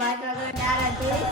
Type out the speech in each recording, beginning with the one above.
બાદ વગર દાળ અધૂરી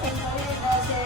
છે.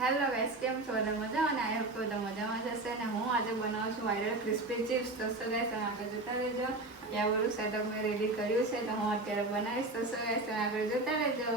હેલો ગાઈસ, કેમ છો? બધા મજામાં? અને આઈ હોપ કે બધા મજામાં જશે. અને હું આજે બનાવું છું વાયરલ ક્રિસ્પી ચિપ્સ. તો સો ગાઈસ, તમે આગળ જોતા રહેજો. આ બધું સેટઅપ મેં રેડી કર્યું છે, તો હું અત્યારે બનાવીશ. તો સો ગાઈસ, તમે આગળ જોતા રહેજો.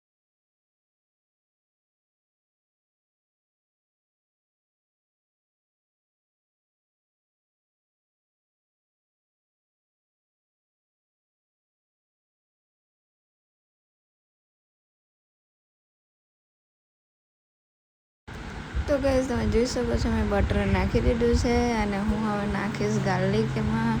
તો ગાઈસ, તમે જોઈ શકો છો મેં બટર નાખી દીધું છે અને હું હવે નાખીશ ગાર્લિક એમાં.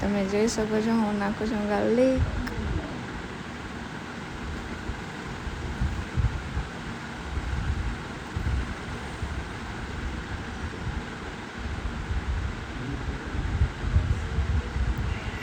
તમે જોઈ શકો છો હું નાખું છું ગાર્લિક.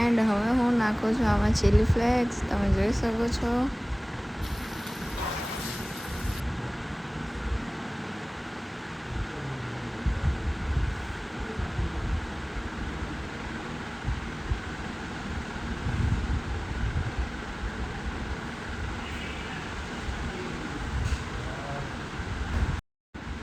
એન્ડ હવે હું નાખું છું આમાં ચીલી ફ્લેક્સ. તમે જોઈ શકો છો.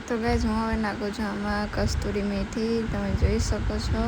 તો ગાઈસ, હું હવે નાખું છું આમાં કસ્તુરી મેથી. તમે જોઈ શકો છો.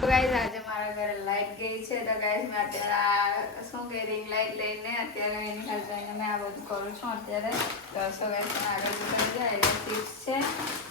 તો ગાઈસ, આજે મારા ઘરે લાઈટ ગઈ છે. તો ગાઈસ, મેં અત્યારે શું કે રિંગ લાઈટ લઈને અત્યારે એની ઘર જઈને મેં આ બધું કરું છું અત્યારે. તો સો ગાઈસ, તમે આગળ જોતા જાય એટલે ચિપ્સ છે,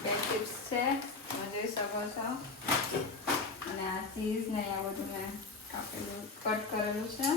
બે ચિપ્સ છે, તમે જોઈ શકો છો. અને આ ચીઝ ને આ બધું મેં કાપેલું કટ કરેલું છે.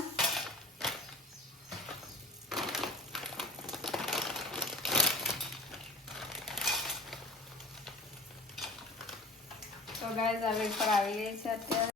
તો ગાઈસ, આ વેફર આવી ગઈ છે અત્યારે.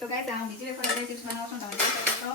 તો ગાઈસ, હું બીજી વેફર બે ચિપ્સ બનાવું છું. તમે જોઈ શકો છો.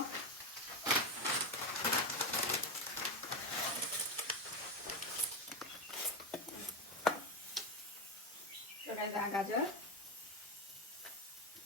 તો ગાઈસ, આ ગાજર,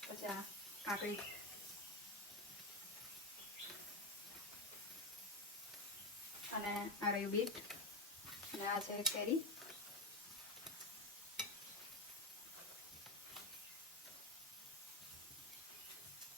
પછી આ કાકડી, અને આ રહ્યું બીટ, અને આ છે કેરી,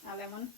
આ લેમન,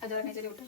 આ જરાક નીચે ઉઠે.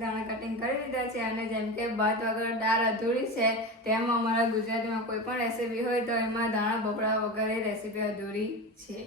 ધાણા કટિંગ કરી દીધા છે. અને જેમ કે ભાત વગર દાળ અધૂરી છે, તેમ અમારા ગુજરાતીમાં કોઈ પણ રેસીપી હોય તો એમાં ધાણા ભોપળા વગર એ રેસીપી અધૂરી છે.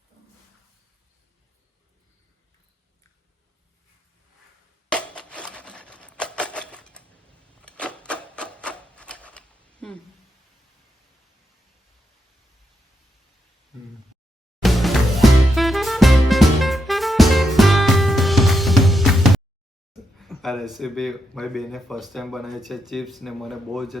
આ રેસીપી મારી બેને ફર્સ્ટ ટાઈમ બનાવી છે ચિપ્સ ને મને બહુ જ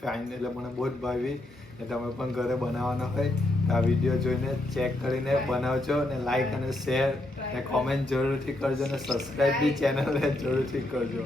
ફાઇન એટલે મને બહુ જ ભાવી. ને તમે પણ ઘરે બનાવવાના હોય આ વિડીયો જોઈને ચેક કરીને બનાવજો. ને લાઈક અને શેર ને કોમેન્ટ જરૂરથી કરજો. ને સબસ્ક્રાઈબ બી ચેનલને જરૂરથી કરજો.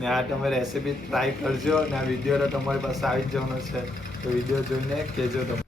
ને આ તમે રેસીપી ટ્રાય કરજો. ને આ વિડીયો તો તમારી પાસે આવી જ જવાનો છે, તો વિડીયો જોઈને કહેજો તમે.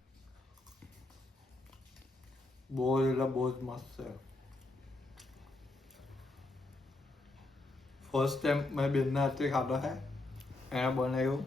બહુ જ મસ્ત છે. ફર્સ્ટ ટાઈમ મેં બેનના હાથે ખાધો છે, એણે બનાવ્યું.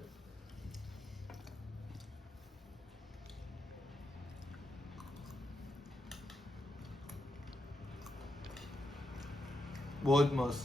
બહુ જ મસ્ત.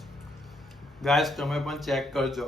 ગાઈસ તમે પણ ચેક કરજો.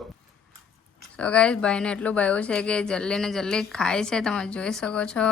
સો ગાઈસ ભાઈને એટલું ભાવ્યું છે કે જલ્દી ને જલ્દી ખાય છે, તમે જોઈ શકો છો.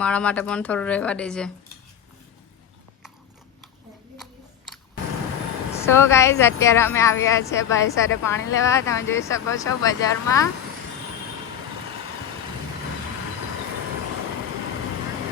મારા માટે પણ થોડું રહેવા દેજે. સો ગાઈસ અત્યારે અમે આવ્યા છે ભાઈ સાથે પાણી લેવા, તમે જોઈ શકો છો બજારમાં.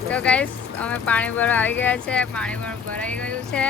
તો ગાઈસ અમે પાણી ભરવા આવી ગયા છે, પાણી પણ ભરાઈ ગયું છે.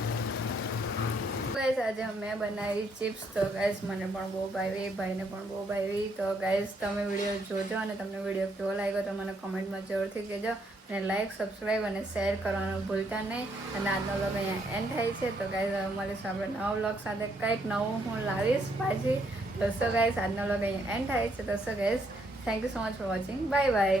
ગાઈસ આજે મેં બનાવી ચિપ્સ, તો ગાઈસ મને પણ બહુ ભાવી, ભાઈને પણ બહુ ભાવી. તો ગાઈસ તમે વિડીયો જોજો અને તમને વિડીયો કેવો લાગ્યો તો મને કમેન્ટમાં જરૂરથી કહેજો, અને લાઈક, સબસ્ક્રાઈબ અને શેર કરવાનું ભૂલતા નહીં. અને આજનો વ્લોગ અહીંયા એન્ડ થાય છે. તો ગાઈસ હવે મળીશું આપણે નવા વ્લોગ સાથે, કંઈક નવું હું લાવીશ પાછી. તો સો ગાઈસ આજનો વ્લોગ અહીંયા એન્ડ થાય છે. તો so guys thank you so much for watching. Bye bye.